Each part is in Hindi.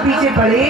पीछे पड़े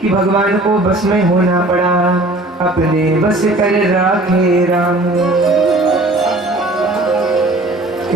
कि भगवान को बस में होना पड़ा, अपने बस कर राखे राम।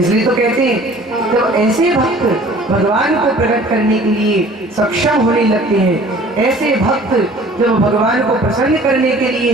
इसलिए तो कहते हैं जब ऐसे भक्त भगवान को प्रकट करने के लिए सक्षम होने लगते हैं, ऐसे भक्त जब भगवान को प्रसन्न करने के लिए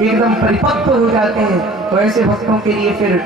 एकदम परिपक्व हो जाते हैं, तो ऐसे भक्तों के लिए फिर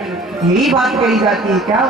यही बात कही जाती है क्या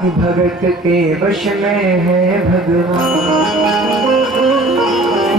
कि भगत के वश में है भगवान,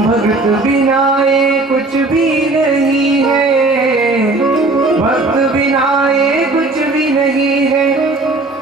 भगत बिना ये कुछ भी नहीं है, भक्त बिना ये कुछ भी नहीं है,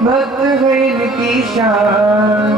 भक्त है इनकी शान,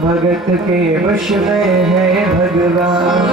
भगत के वश में है भगवान,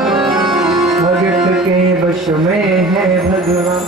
भगत के वश में है भगवान।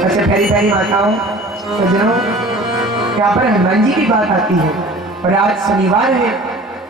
अच्छा प्यारी प्यारी माताओं सज्जनों, यहाँ पर हनुमान जी की बात आती है और आज शनिवार है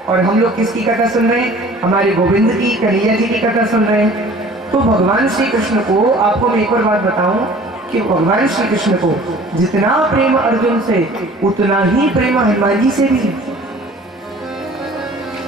और हम लोग किसकी कथा सुन रहे हैं? हमारे गोविंद की, कन्हैया जी की कथा सुन रहे हैं। तो भगवान श्री कृष्ण को, आपको मैं एक और बात बताऊं कि भगवान श्री कृष्ण को जितना प्रेम अर्जुन से उतना ही प्रेम हनुमान जी से भी।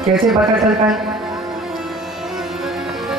कैसे पता चलता है?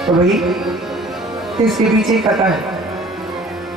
तो भाई इसके पीछे कथा है,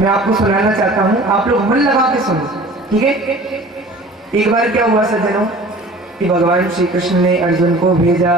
मैं आपको सुनाना चाहता हूं, आप लोग मन लगा के सुनो, ठीक है? एक बार क्या हुआ सज्जनों कि भगवान श्री कृष्ण ने अर्जुन को भेजा,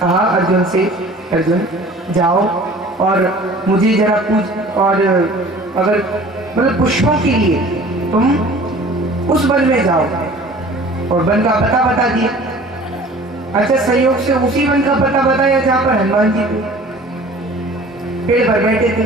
कहा अर्जुन से, अर्जुन जाओ और मुझे जरा पूछ, और अगर मतलब पुष्पों के लिए तुम उस वन में जाओ, और वन का पता बता दिया। अच्छा संयोग से उसी वन का पता बताया जहाँ पर हनुमान जी थे, पेड़ पर बैठे थे।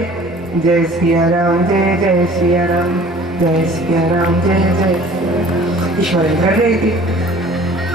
जय सिया राम, जय जय सिया राम, जय सिया राम, जय जय सिया राम, ईश्वर कर रहे थे।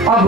अब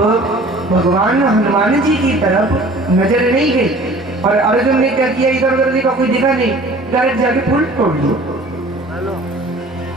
भगवान हनुमान जी की तरफ नजर नहीं गई और अर्जुन ने क्या किया, इधर उधर देखा, कोई दिखा नहीं, डायरेक्ट जाके फूल तोड़ लिया।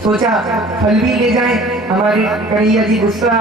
सोचा फल भी ले जाएं, हमारे कन्हैया जी गुस्सा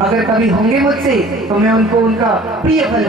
अगर कभी होंगे मुझसे तो मैं उनको उनका प्रिय फल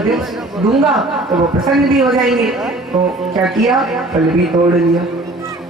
दूंगा तो वो प्रसन्न भी हो जाएंगे। तो क्या किया, फल भी तोड़ लिया।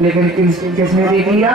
लेकिन किसने देख लिया?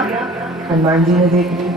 हनुमान जी ने देख लिया।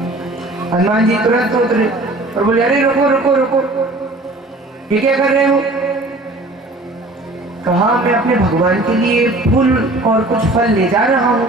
हनुमान जी तुरंत उतरे और बोले अरे रुको रुको रुको, ये क्या कर रहे हो? कहा मैं अपने भगवान के लिए फूल और कुछ फल ले जा रहा हूँ।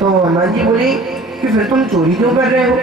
तो हनुमान जी बोले कि फिर तुम चोरी क्यों कर रहे हो?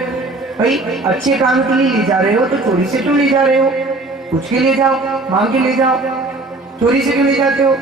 भाई अच्छे काम के लिए ले जा रहे हो तो चोरी से क्यों ले जा रहे हो? पूछ के ले जाओ, मांग के ले जाओ, चोरी से क्यों ले जाते हो?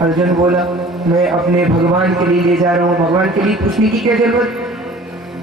अर्जुन बोला मैं अपने भगवान के लिए ले जा रहा हूँ, भगवान के लिए पूछने की क्या जरूरत?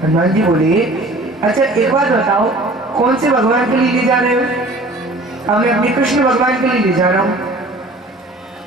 हनुमान जी बोले अच्छा एक बात बताओ, कौन से भगवान के लिए ले जा रहे हो? हाँ मैं अपने कृष्ण भगवान के लिए ले जा रहा हूँ।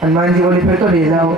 हनुमान जी बोले फिर तो ले जाओ।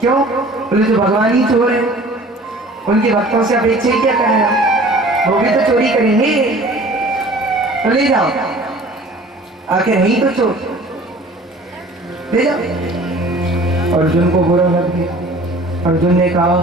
क्यों? बोले जो भगवान ही चोर है, उनके भक्तों से अपेक्षा ही क्या करना, वो भी तो चोरी करेंगे, तो ले जाओ। आखिर नहीं तो चोर, ले जाओ। अर्जुन को बुरा लग गया। अर्जुन ने कहा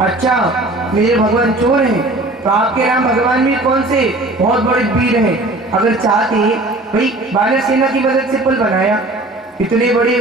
अच्छा मेरे भगवान चोर हैं तो आपके राम भगवान भी कौन से बहुत बड़े वीर हैं, अगर चाहते भाई वानर सेना की मदद से पुल बनाया, इतने बड़े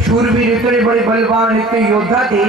शूरवीर, इतने बड़े बलवान, इतने योद्धा थे,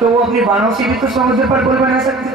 तो वो अपने बाणों से भी तो समुद्र पर पुल बना सकते,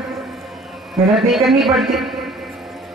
मेहनत नहीं करनी पड़ती,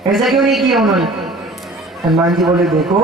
ऐसा क्यों नहीं किया उन्होंने? हनुमान जी बोले देखो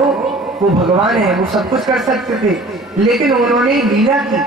वो भगवान है, वो सब कुछ कर सकते थे, लेकिन उन्होंने लीला की।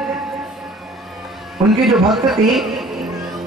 उनके जो भक्त थे,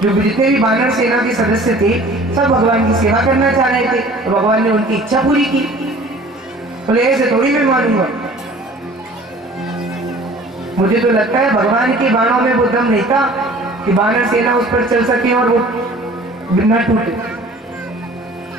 जो जितने भी वानर सेना के सदस्य थे, सब भगवान की सेवा करना चाह रहे थे, तो भगवान ने उनकी इच्छा पूरी की। बोले ऐसे थोड़ी मैं मानूंगा, मुझे तो लगता है भगवान के बाणों में वो दम नहीं था कि वानर सेना उस पर चल सके और वो बिना टूटे।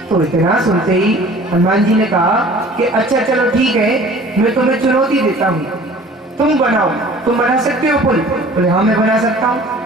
तो इतना सुनते ही हनुमान जी ने कहा कि अच्छा चलो ठीक है, मैं तुम्हें चुनौती देता हूँ, तुम बनाओ, तुम बना सकते हो पुल? बोले हाँ मैं बना सकता हूँ।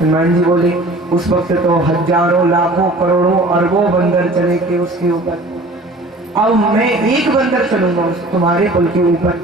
हनुमान जी बोले उस वक्त तो हजारों लाखों करोड़ों अरबों बंदर चले थे उसके ऊपर, अब मैं एक बंदर चलूंगा उस तुम्हारे पुल के ऊपर,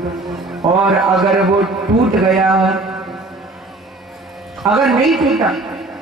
और अगर वो टूट गया, अगर नहीं टूटा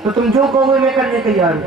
तो तुम जो कहोगे मैं करने तैयार हूं,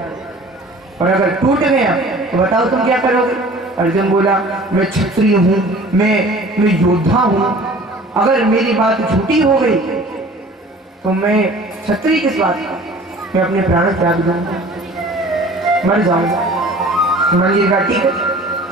और अगर टूट गया तो बताओ तुम क्या करोगे? अर्जुन बोला मैं क्षत्रिय हूं, मैं योद्धा हूं, अगर मेरी बात झूठी हो गई तो मैं क्षत्रिय किस बात का, मैं अपने प्राण त्याग दूंगा, मर जाऊंगा। हनुमान जी ने कहा ठीक है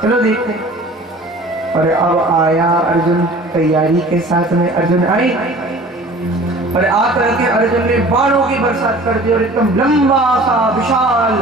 चलो देखते हैं। और अब आया अर्जुन तैयारी के साथ में, अर्जुन आए और आकर के अर्जुन ने बाणों की बरसात कर दी और एकदम लंबा सा विशाल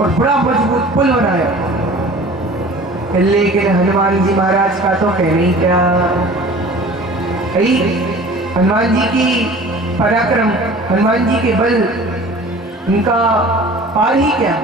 और बड़ा मजबूत पुल बनाया। लेकिन हनुमान जी महाराज का तो कहना ही क्या, हनुमान जी की पराक्रम, हनुमान जी के बल, उनका पार ही क्या।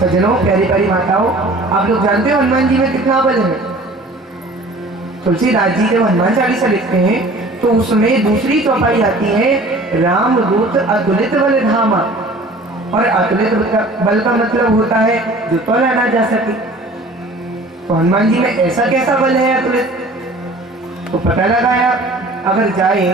सज्जनों, प्यारी प्यारी माताओं, आप लोग जानते हो हनुमान जी में कितना बल है। तुलसीदास जी जब हनुमान चालीसा लिखते हैं तो उसमें दूसरी चौपाई आती है, राम दूत अतुलित बल धामा। और अतुलित बल का मतलब होता है जो तोला ना जा सके। तो हनुमान जी में ऐसा कैसा बल है अतुलित, तो पता लगाया अगर जाए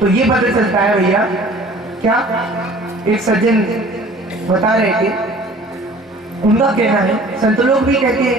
तो ये पता चलता है भैया। क्या एक सज्जन बता रहे थे, उनका कहना है, संत लोग भी कहते हैं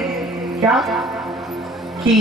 क्या, कि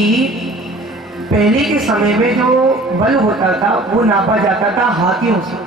पहले के समय में जो बल होता था वो नापा जाता था हाथियों से।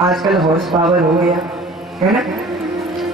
आजकल हॉर्स पावर हो गया है ना,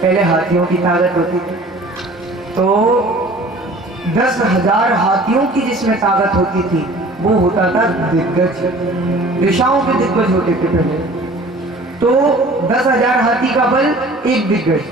पहले हाथियों की ताकत होती थी। तो 10,000 हाथियों की जिसमें ताकत होती थी वो होता था दिग्गज, दिशाओं के दिग्गज होते थे पहले। तो 10,000 हाथी का बल एक दिग्गज,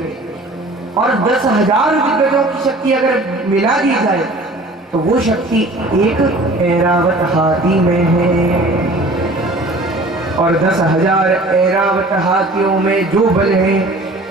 और 10,000 दिग्गजों की शक्ति अगर मिला दी जाए तो वो शक्ति एक ऐरावत हाथी में है। और 10,000 ऐरावत हाथियों में जो बल है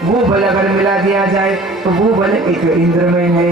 वो बल अगर मिला दिया जाए तो वो बल एक इंद्र में है।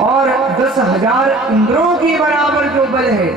और 10,000 इंद्रों के बराबर जो बल है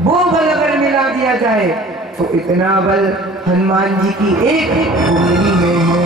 वो बल अगर मिला दिया जाए तो इतना बल हनुमान जी की एक उंगली में है।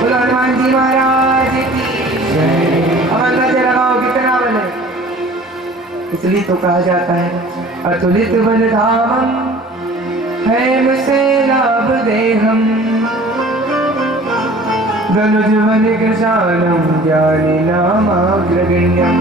बोलो हनुमान जी महाराज की जय। अब अंदाजा लगाओ कितना बल है। इसलिए तो कहा जाता है अतुलित बल धामम है से लाभ देहम, धनुज बल कृशानम ज्ञानी नामाग्रगण्यम,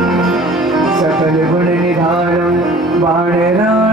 सकल गुण निधानम बाणराणामधीशम,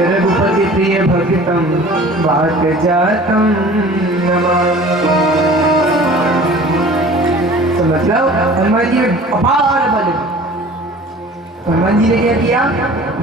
रघुपति प्रिय भक्तम वात जातम नमामि। तो मतलब हनुमान जी में अपार बल है। तो हनुमान जी ने क्या किया,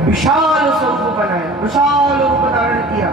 विशाल स्वरूप बनाया, विशाल रूप धारण किया।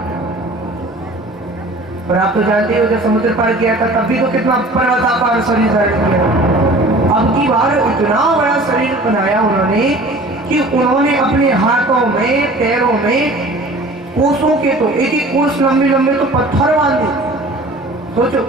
और आप तो जानते हो जब समुद्र पार किया था तब भी तो कितना पर्वताकार शरीर धारण किया। अब की बार इतना बड़ा शरीर बनाया उन्होंने कि उन्होंने अपने हाथों में पैरों में कोसों के, तो एक एक कोस लंबे लंबे तो पत्थर बांधे। सोचो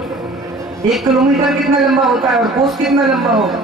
1 किलोमीटर कितना लंबा होता है और कोस कितना लंबा होगा,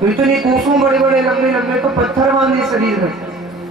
तो इतने कोसों बड़े बड़े लंबे लंबे तो पत्थर बांधे शरीर में।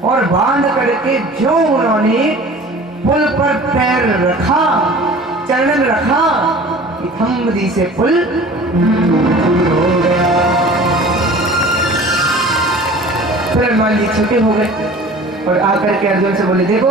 और बांध करके जो उन्होंने पुल पर पैर रखा, चरण रखा, थम्बदी से पुल हो गया। फिर हनुमान जी छोटे हो गए और आकर के अर्जुन से बोले देखो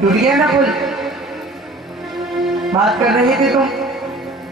टूट गया ना पुल। बात कर रहे थे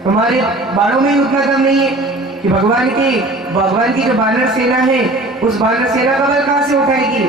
तुम्हारे बाणों में ही उतना दम नहीं है कि भगवान की जो बानर सेना है उस बानर सेना का बल कहां से उठाएगी।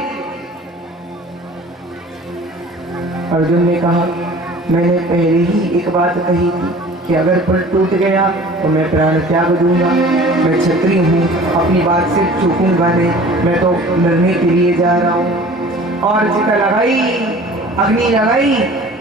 अर्जुन ने कहा मैंने पहले ही एक बात कही थी कि अगर पुल टूट गया तो मैं प्राण त्याग दूंगा। मैं क्षत्रिय हूँ, अपनी बात से चूकूंगा नहीं, मैं तो मरने के लिए जा रहा हूँ। और चिता लगाई, अग्नि लगाई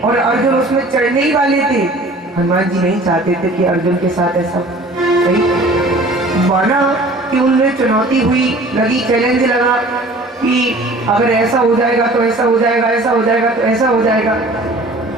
और अर्जुन उसमें चढ़ने ही वाले थे। हनुमान जी नहीं चाहते थे कि अर्जुन के साथ ऐसा माना कि उनमें चुनौती हुई, लगी, चैलेंज लगा कि अगर ऐसा हो जाएगा तो ऐसा हो जाएगा, ऐसा हो जाएगा तो ऐसा हो जाएगा।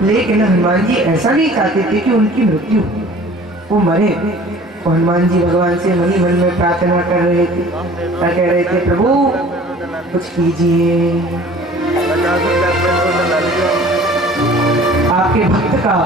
लेकिन हनुमान जी ऐसा नहीं चाहते थे कि उनकी मृत्यु, वो मरे। तो हनुमान जी भगवान से मन ही मन में प्रार्थना कर रहे थे, क्या कह रहे थे, प्रभु कुछ कीजिए, आपके भक्त का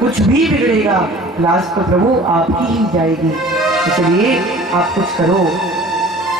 कुछ भी बिगड़ेगा लास्ट तो प्रभु आपकी ही जाएगी, इसलिए आप कुछ करो।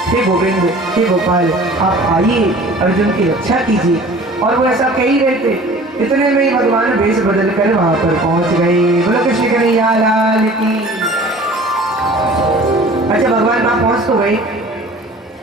हे गोविंद, हे गोपाल, आप आइए, अर्जुन की रक्षा कीजिए। और वो ऐसा कह ही रहे थे, इतने में ही भगवान वेश बदल कर वहां पर पहुंच गए। बोलो कृष्ण कन्हैया लाल की। अच्छा, भगवान वहां पहुंच तो गए,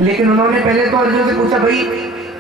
लेकिन उन्होंने पहले तो अर्जुन से पूछा, भाई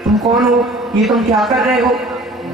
तुम कौन हो, ये तुम क्या कर रहे हो।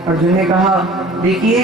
अर्जुन ने कहा, देखिए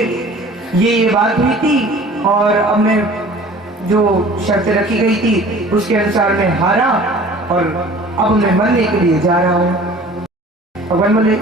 ये बात हुई थी और अब मैं जो शर्तें रखी गई थी उसके अनुसार मैं हारा और अब मैं मरने के लिए जा रहा हूँ। भगवान बोले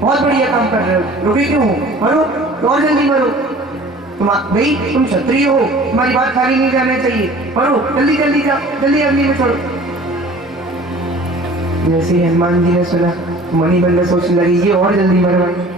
बहुत बढ़िया काम कर रहे हो, रुके क्यों हो, मरो तो और जल्दी मरो। तुम भाई तुम क्षत्रिय हो, तुम्हारी बात खाली नहीं जाना चाहिए, मरो जल्दी जल्दी जाओ, जल्दी अग्नि में छोड़ो। जैसे ही हनुमान जी ने सुना मणिबंधर सोचने लगी ये और जल्दी मरवाएंगे।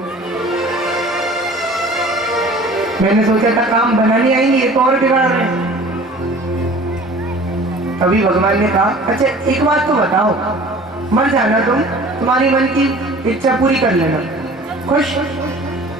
मैंने सोचा था काम बनाने आएंगे, ये तो और बिगाड़ रहे हैं। तभी भगवान ने कहा अच्छा एक बात तो बताओ, मर जाना तुम, तुम्हारी मन की इच्छा पूरी कर लेना, खुश,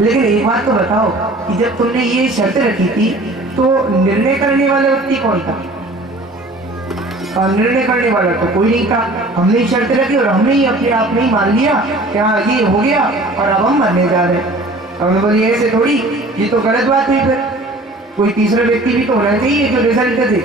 लेकिन एक बात तो बताओ कि जब तुमने ये शर्त रखी थी तो निर्णय करने वाला व्यक्ति कौन था? और निर्णय करने वाला तो कोई नहीं था, हमने ही शर्त रखी और हमने ही अपने आप में ही मान लिया कि हाँ ये हो गया और अब हम मरने जा रहे हैं। हमने बोली ऐसे थोड़ी, ये तो गलत बात हुई, फिर कोई तीसरा व्यक्ति भी तो होना चाहिए जो रिजल्ट दे,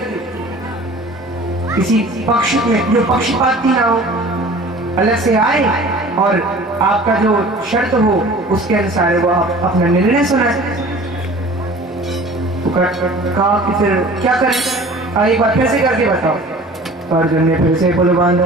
किसी पक्ष में जो पक्षपाती ना हो, अलग से आए और आपका जो शर्त हो उसके अनुसार वो आप अपना निर्णय सुनाए। तो कहा कि फिर क्या करें, एक बार फिर से करके बताओ। तो अर्जुन ने फिर से पुल बांधा।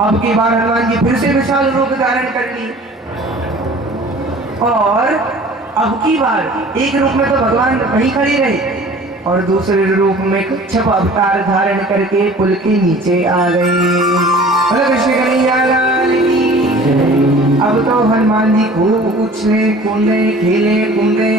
अब की बार हनुमान जी फिर से विशाल रूप धारण कर ली और अब की बार एक रूप में तो भगवान वहीं खड़े रहे और दूसरे रूप में कच्छप अवतार धारण करके पुल के नीचे आ गए। बोलो कृष्ण कन्हैया लाल की। अब तो हनुमान जी खूब उछले कूदे खेले कूदे,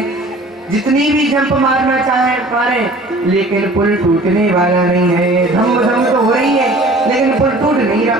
जितनी भी जंप मारना चाहे मारे, लेकिन पुल टूटने वाला नहीं है। धम धम तो हो रही है लेकिन पुल टूट नहीं रहा।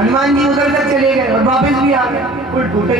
हनुमान जी उधर तक चले गए और वापस भी आ गए, पुल टूटे।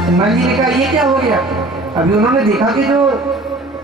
हनुमान जी ने कहा ये क्या हो गया? अभी उन्होंने देखा कि जो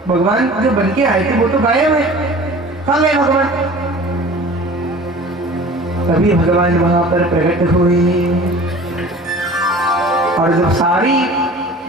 भगवान जो बन के आए थे वो तो गायब है, कहाँ गए भगवान? तभी भगवान वहां पर प्रकट हुए और जब सारी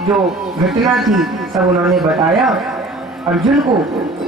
जो घटना थी सब उन्होंने बताया अर्जुन को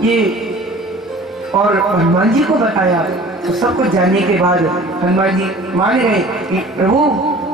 ये और हनुमान जी को बताया। तो सब कुछ जानने के बाद हनुमान जी मान गए कि प्रभु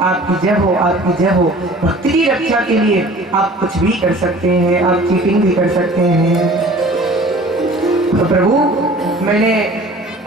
आपकी जय हो, आपकी जय हो। भक्ति की रक्षा के लिए आप कुछ भी कर सकते हैं, आप चीटिंग भी कर सकते हैं। तो प्रभु मैंने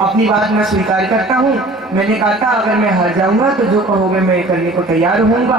अपनी बात मैं स्वीकार करता हूँ, मैंने कहा था अगर मैं हार जाऊंगा तो जो कहोगे मैं करने को तैयार होऊंगा।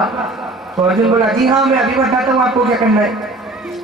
तो अर्जुन बोला जी हाँ मैं अभी बताता हूँ आपको क्या करना है।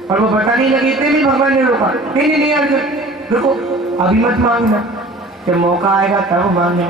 और वो बताने लगे थे भी भगवान ने रोका, नहीं नहीं नहीं अर्जुन रुको, अभी मत मांगना, जब मौका आएगा तब मांगना,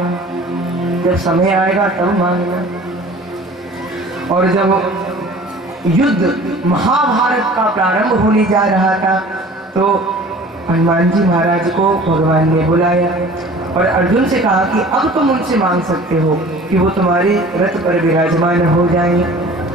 जब समय आएगा तब मांगना। और जब युद्ध महाभारत का प्रारंभ होने जा रहा था तो हनुमान जी महाराज को भगवान ने बुलाया और अर्जुन से कहा कि अब तुम उनसे मांग सकते हो कि वो तुम्हारे रथ पर विराजमान हो जाएं।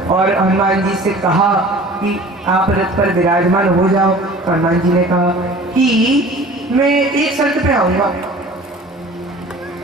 और हनुमान जी से कहा कि आप रथ पर विराजमान हो जाओ। तो हनुमान जी ने कहा कि मैं एक शर्त पे आऊंगा।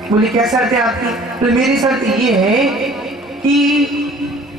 बोले क्या शर्त है आपकी? तो मेरी शर्त ये है कि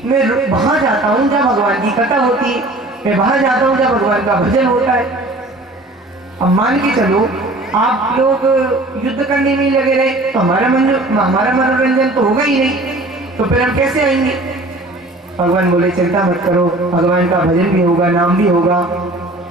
मैं वहां जाता हूँ जहाँ भगवान की कथा होती है, मैं वहां जाता हूँ जहाँ भगवान का भजन होता है। अब मान के चलो आप लोग युद्ध करने में लगे रहे तो हमारा मनोरंजन तो होगा ही नहीं, तो फिर हम कैसे आएंगे? भगवान बोले चिंता मत करो, भगवान का भजन भी होगा, नाम भी होगा,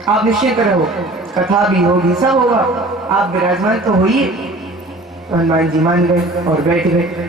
आप निश्चिंत रहो, कथा भी होगी, सब होगा, आप विराजमान तो होइए। हनुमान जी मान गए और बैठ गए।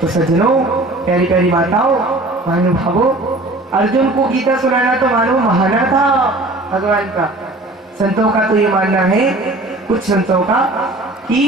तो सज्जनों, प्यारी प्यारी माताओं, महानुभावों, अर्जुन को गीता सुनाना तो मानो महाना था भगवान का। संतों का तो ये मानना है, कुछ संतों का, कि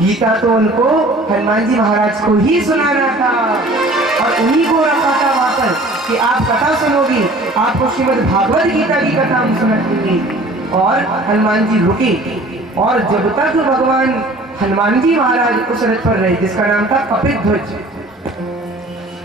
गीता तो उनको हनुमान जी महाराज को ही सुनाना था और उन्हीं को रखा था वहां पर कि आप कथा सुनोगी, आपको श्रीमद् भागवत गीता की कथा हम सुनाएंगे। और हनुमान जी रुके और जब तक भगवान हनुमान जी महाराज उस रथ पर रहे जिसका नाम था कपिध्वज,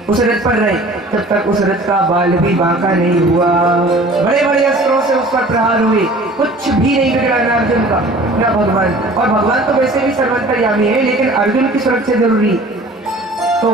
उस रथ पर रहे तब तक उस रथ का बाल भी बांका नहीं हुआ। बड़े बड़े अस्त्रों से उस पर प्रहार हुए, कुछ भी नहीं बिगड़ा ना अर्जुन का ना भगवान। और भगवान तो वैसे भी सर्वंतर्यामी है, लेकिन अर्जुन की सुरक्षा जरूरी। तो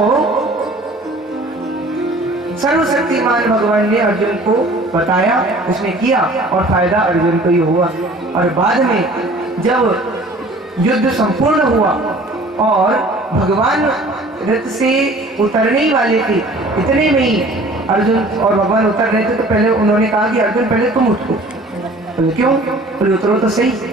सर्वशक्तिमान भगवान ने अर्जुन को बताया, उसने किया और फायदा अर्जुन को ही हुआ। और बाद में जब युद्ध संपूर्ण हुआ और भगवान रथ से उतरने ही वाले थे, इतने में ही अर्जुन और भगवान उतर रहे थे तो पहले उन्होंने कहा कि अर्जुन पहले तुम उठो। बोले क्यों? बोले उतरो तो सही,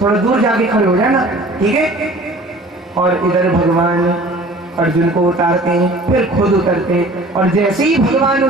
थोड़ा दूर जाके खड़े हो जाना, ठीक है। और इधर भगवान अर्जुन को उतारते हैं, फिर खुद उतरते, और जैसे ही भगवान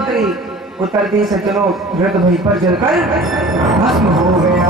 उतरते ही सज्जनों रथ वहीं पर जलकर भस्म हो गया।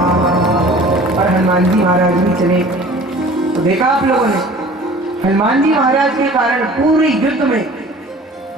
और हनुमान जी महाराज भी चले। तो देखा आप लोगों ने, हनुमान जी महाराज के कारण पूरे युद्ध में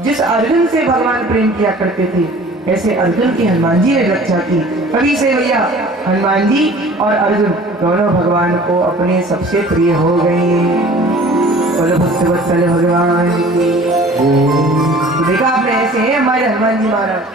जिस अर्जुन से भगवान प्रेम किया करते थे, ऐसे अर्जुन की हनुमान जी ने रक्षा की। तभी से भैया हनुमान जी और अर्जुन दोनों भगवान को अपने सबसे प्रिय हो गए। भगवान तो देखा आपने, ऐसे हैं हमारे हनुमान जी महाराज।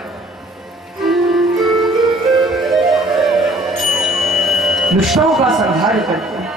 दुष्टों का संहार करते हैं।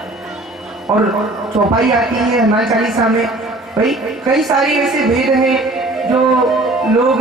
और चौपाई आती है हनुमान चालीसा में, भाई कई सारे ऐसे भेद हैं जो लोग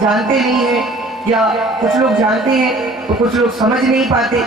जानते नहीं हैं, या कुछ लोग जानते हैं तो कुछ लोग समझ नहीं पाते,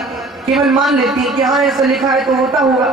केवल मान लेते हैं कि हाँ ऐसा लिखा है तो होता होगा,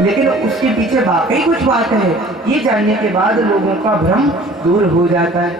लेकिन उसके पीछे वाकई कुछ बात है, ये जानने के बाद लोगों का भ्रम दूर हो जाता है।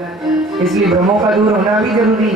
इसलिए भ्रमों का दूर होना भी जरूरी,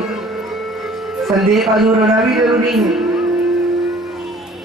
संदेह का दूर होना भी जरूरी है।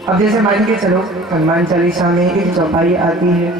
अब जैसे मान के चलो हनुमान चालीसा में एक चौपाई आती है,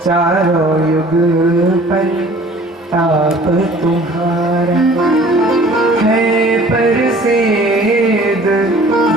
चारों युग पर ताप तुम्हारा है प्रसिद्ध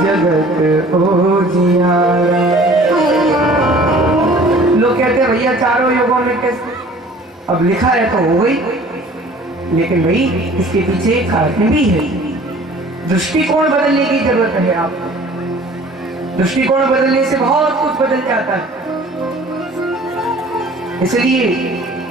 जगत उजियारा। लोग कहते हैं भैया चारों युगों में कैसे, अब लिखा है तो हो गई, लेकिन भाई इसके पीछे एक कारण भी है। दृष्टिकोण बदलने की जरूरत है आपको। दृष्टिकोण बदलने से बहुत कुछ बदल जाता है। इसलिए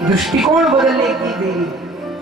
दृष्टिकोण बदलने की देरी,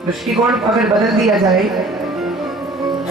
दृष्टिकोण अगर बदल दिया जाए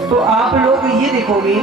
तो आप लोग ये देखोगे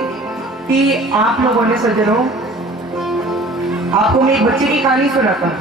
कि आप लोगों ने सज्जनों, आपको मैं एक बच्चे की कहानी सुनाता हूं।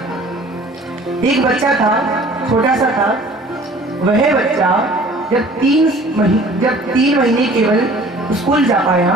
एक बच्चा था, छोटा सा था। वह बच्चा जब 3 महीने केवल स्कूल जा पाया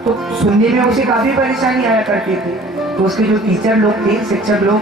तो सुनने में उसे काफी परेशानी आया करती थी। तो उसके जो टीचर लोग थे, शिक्षक लोग,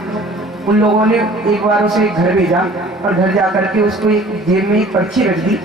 उन लोगों ने एक बार उसे घर भेजा और घर जा करके उसको एक जेब में एक पर्ची रख दी,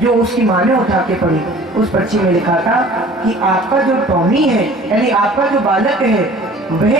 जो उसकी माँ ने उठा के पढ़ी। उस पर्ची में लिखा था कि आपका जो टॉमी है, यानी आपका जो बालक है, वह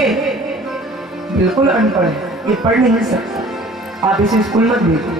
बिल्कुल अनपढ़ है, ये पढ़ नहीं सकता, आप इसे स्कूल मत भेजिए।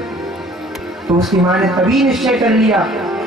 तो उसकी माँ ने तभी निश्चय कर लिया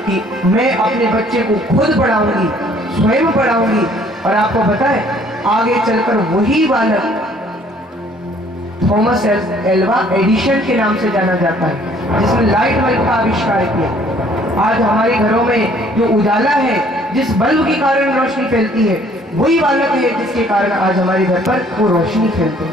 कि मैं अपने बच्चे को खुद पढ़ाऊंगी, स्वयं पढ़ाऊंगी। और आपको पता है आगे चलकर वही बालक थॉमस एल्वा एडिशन के नाम से जाना जाता है, जिसने लाइट बल्ब का आविष्कार किया। आज हमारे घरों में जो उजाला है, जिस बल्ब के कारण रोशनी फैलती है, वही बालक है जिसके कारण आज हमारे घर पर वो रोशनी फैलती है,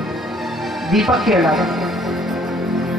दीपक के अलावा।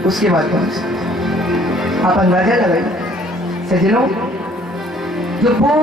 उसके माध्यम से आप अंदाजा लगाइए सज्जनों, जब वो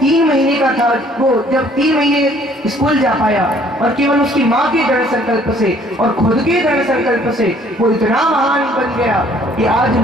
3 महीने का था, वो जब 3 महीने स्कूल जा पाया और केवल उसकी माँ के दृढ़ संकल्प से और खुद के दृढ़ संकल्प से वो इतना महान बन गया कि आज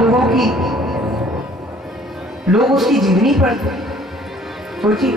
लोग उसकी जीवनी पढ़ते। सोचिए।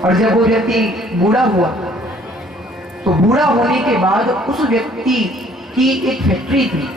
और जब वो व्यक्ति बूढ़ा हुआ तो बूढ़ा होने के बाद उस व्यक्ति की एक फैक्ट्री थी,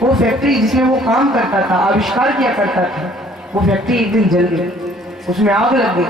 वो फैक्ट्री जिसमें वो काम करता था, आविष्कार किया करता था, वो फैक्ट्री एक दिन जल गई, उसमें आग लग गई।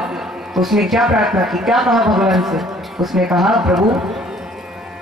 तो उसने क्या प्रार्थना की, क्या कहा भगवान से? उसने कहा प्रभु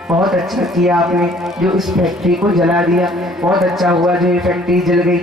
बहुत अच्छा किया आपने जो इस फैक्ट्री को जला दिया, बहुत अच्छा हुआ जो ये फैक्ट्री जल गई,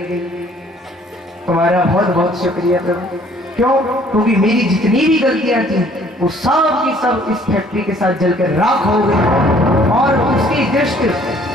तुम्हारा बहुत बहुत शुक्रिया प्रभु। क्यों? क्योंकि मेरी जितनी भी गलतियां थी वो सब की सब इस फैक्ट्री के साथ जलकर राख हो गई। और उसके जस्ट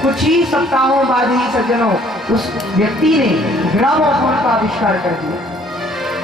कुछ ही सप्ताहों बाद ही सज्जनों उस व्यक्ति ने ग्रामोफोन का आविष्कार कर दिया।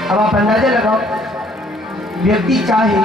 अब आप अंदाजा लगाओ, व्यक्ति चाहे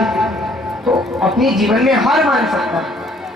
तो अपने जीवन में हार मान सकता है,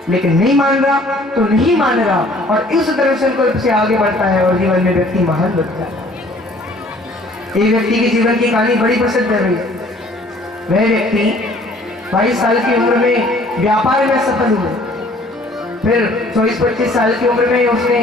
लेकिन नहीं मान रहा तो नहीं मान रहा, और इस तरह संकल्प से आगे बढ़ता है और जीवन में व्यक्ति महान बनता है। एक व्यक्ति के जीवन की कहानी बड़ी प्रसिद्ध है भाई। वह व्यक्ति 22 साल की उम्र में व्यापार में सफल हुआ, फिर 24-25 साल की उम्र में उसने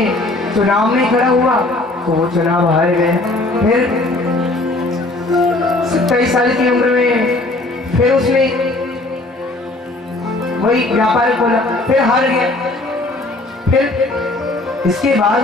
चुनाव में खड़ा हुआ तो वो चुनाव हार गए, फिर 27 साल की उम्र में फिर उसने वही व्यापार खोला, फिर हार गया, फिर इसके बाद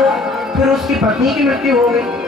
फिर उसकी पत्नी की मृत्यु हो गई,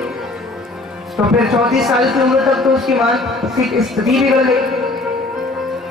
तो फिर 34 साल की उम्र तक तो उसकी मानसिक स्थिति बिगड़ गई,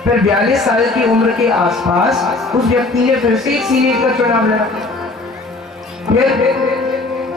फिर 42 साल की उम्र के आसपास उस व्यक्ति ने फिर से एक सीनेट का चुनाव लड़ा। फिर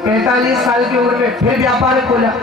45 साल की उम्र में फिर व्यापार खोला,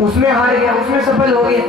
उसमें हार गया, उसमें सफल हो गया।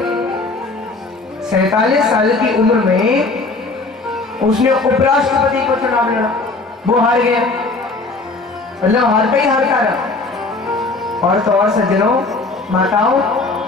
47 साल की उम्र में उसने उपराष्ट्रपति को चुनाव लड़ा, वो हार गया, मतलब हारता ही हारता रहा। और तो और सज्जनों, माताओं,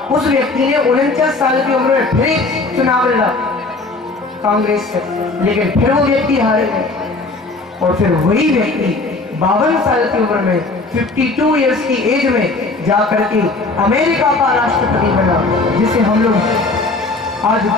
उस व्यक्ति ने 49 साल की उम्र में फिर एक चुनाव लड़ा कांग्रेस से, लेकिन फिर वो व्यक्ति हार गए। और फिर वही व्यक्ति 52 साल की उम्र में 52 इयर्स की एज में जाकर के अमेरिका का राष्ट्रपति बना, जिसे हम लोग आज,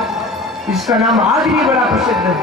इसका नाम आज भी बड़ा प्रसिद्ध है,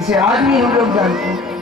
इसे आज भी हम लोग जानते हैं।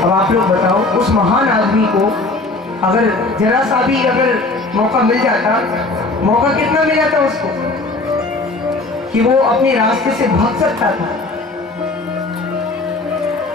अब आप लोग बताओ, उस महान आदमी को अगर जरा सा भी अगर मौका मिल जाता, मौका कितना मिला था उसको कि वो अपने रास्ते से भाग सकता था,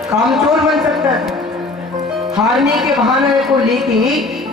कामचोर बन सकता था, हारने के बहाने को लेके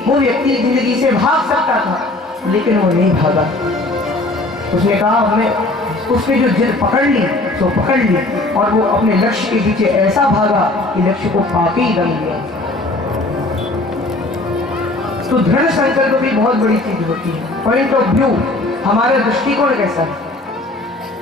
वो व्यक्ति जिंदगी से भाग सकता था, लेकिन वो नहीं भागा। उसने कहा हमें, उसने जो जिद पकड़ ली तो पकड़ ली, और वो अपने लक्ष्य के पीछे ऐसा भागा कि लक्ष्य को पाके ही दम लिया। तो दृढ़ संकल्प भी बहुत बड़ी चीज होती है। पॉइंट ऑफ व्यू, हमारा दृष्टिकोण कैसा है।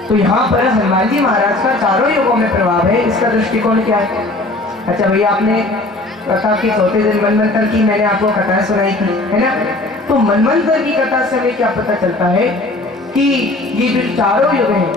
तो यहाँ पर हनुमान जी महाराज का चारों युगों में प्रभाव है, इसका दृष्टिकोण क्या है। अच्छा भैया, आपने कथा के चौथे दिन मनवंतर की मैंने आपको कथा सुनाई थी, है ना। तो मनवंतर की कथा से हमें क्या पता चलता है कि ये जो चारों युग हैं,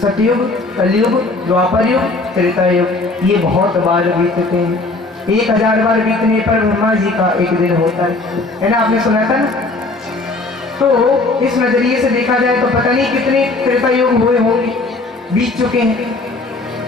सतयुग, कलयुग, द्वापर युग, त्रेता युग, ये बहुत बार बीतते हैं। 1000 बार बीतने पर ब्रह्मा जी का एक दिन होता है ना, आपने सुना था ना। तो इस नजरिए से देखा जाए तो पता नहीं कितने त्रेता युग हुए होंगे, बीत चुके हैं।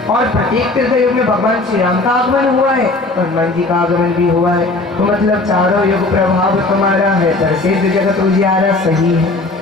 और प्रत्येक त्रेता युग में भगवान श्री राम का आगमन हुआ है, हनुमान जी का आगमन भी हुआ है। तो मतलब चारों युग प्रभाव तुम्हारा है, प्रसिद्ध जगत उजियारा सही है।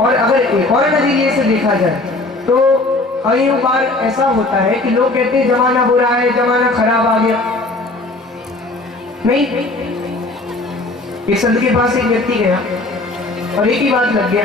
और अगर एक और नजरिए से देखा जाए तो कई बार ऐसा होता है कि लोग कहते हैं जमाना बुरा है, जमाना खराब आ गया। नहीं, एक संत के पास एक व्यक्ति गया और एक ही बात लग गया,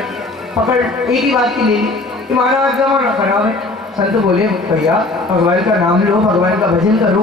पकड़ एक ही बात की ले ली कि महाराज जमाना खराब है। संत बोले भैया भगवान का नाम लो, भगवान का भजन करो।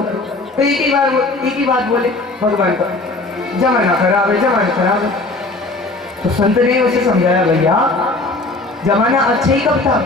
तो एक ही बात बोले भगवान का, जमाना खराब है, जमाना खराब है। तो संत ने उसे समझाया, भैया जमाना अच्छा ही कब था,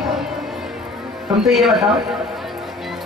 तुम तो ये बताओ।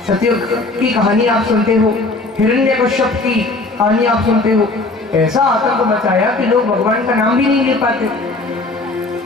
सतयुग की कहानी आप सुनते हो, हिरण्यकश्यप की कहानी आप सुनते हो, ऐसा आतंक मचाया कि लोग भगवान का नाम भी नहीं ले पाते।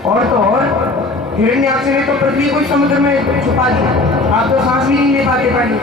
और तो और हिरण्याक्ष ने तो पृथ्वी को समुद्र में छुपा दिया, आप तो सांस भी नहीं ले पाते पानी।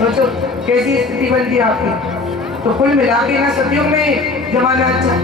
सोचो कैसी स्थिति बनती है आपकी। तो कुल मिला के ना सतयुग में जमाना अच्छा,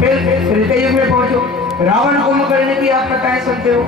फिर त्रेता युग में पहुंचो, रावण कुंभकर्ण की आप कथाएं सुनते हो।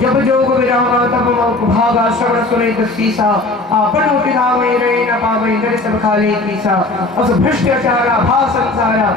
जब जोग विराम तब भागा श्रवण सुने दसीसा, आपन उठा में रहे न पावे नर सब खाले कीसा। अस भ्रष्टाचारा भाव संसारा,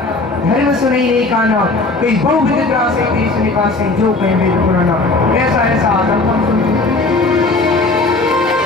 धर्म सुने नहीं काना, कई बहु विदित रासे देश निकासे, जो कहे वेद पुराना। ऐसा आतंक हम सुनते।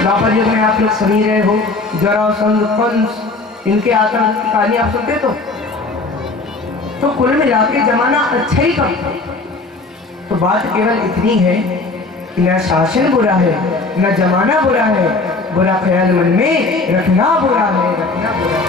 द्वापर युग में आप लोग सुनी रहे हो, जरासंध, कंस, इनके आतंक की कहानी आप सुनते तो कुल मिला के जमाना अच्छा ही कम। तो बात केवल इतनी है कि न शासन बुरा है, न जमाना बुरा है, बुरा ख्याल मन में रखना बुरा है, रखना बुरा है।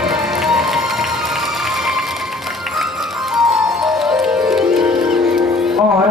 और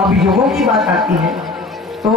अब युगों की बात आती है, तो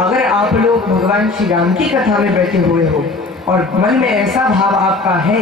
अगर आप लोग भगवान श्री राम की कथा में बैठे हुए हो और मन में ऐसा भाव आपका है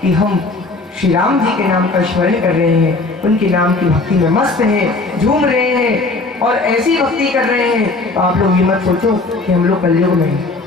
कि हम श्री राम जी के नाम का स्मरण कर रहे हैं, उनके नाम की भक्ति में मस्त हैं, झूम रहे हैं और ऐसी भक्ति कर रहे हैं, तो आप लोग ये मत सोचो कि हम लोग कलयुग में हैं।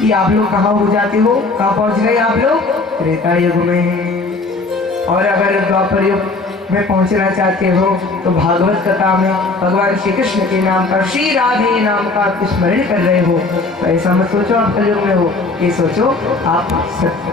ये आप लोग कहाँ हो जाते हो, कहाँ पहुँच गए आप लोग, त्रेता युग में। और अगर द्वापर युग में पहुँचना चाहते हो तो भागवत कथा में भगवान श्री कृष्ण के नाम का, श्री राधे नाम का स्मरण कर रहे हो, तो ऐसा मत सोचो आप कलयुग में हो। ये सोचो आप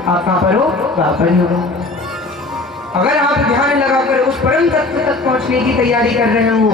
कहाँ पर हो, द्वापर युग हो। अगर आप ध्यान लगाकर उस परम तत्व तक पहुंचने की तैयारी कर रहे हो,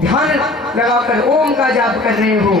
ध्यान लगाकर ओम का जाप कर रहे हो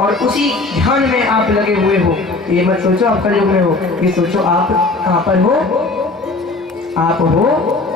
और उसी ध्यान में आप लगे हुए हो, ये मत सोचो आप कलयुग में हो। ये सोचो आप कहाँ पर हो, आप हो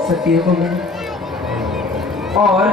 सतयुग में। और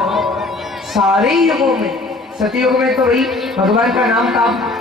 सारे युगों में, सतयुग में तो भाई भगवान का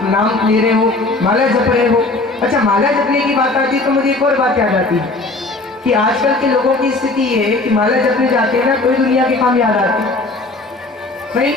नाम ले रहे हो, माला जप रहे हो। अच्छा, माला जपने की बात आती है तो मुझे एक और बात याद आती है कि आजकल के लोगों की स्थिति ये है कि माला जपने जाते हैं ना, कोई दुनिया के काम याद आते हैं भाई,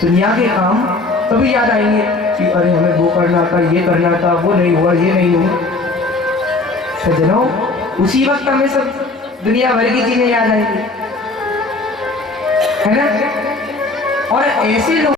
दुनिया के काम कभी याद आएंगे कि अरे हमें वो करना था, ये करना था, वो नहीं हुआ, ये नहीं हुआ। सज्जनों, उसी वक्त हमें सब दुनिया भर की चीजें याद आएंगी, है ना। और ऐसे लोग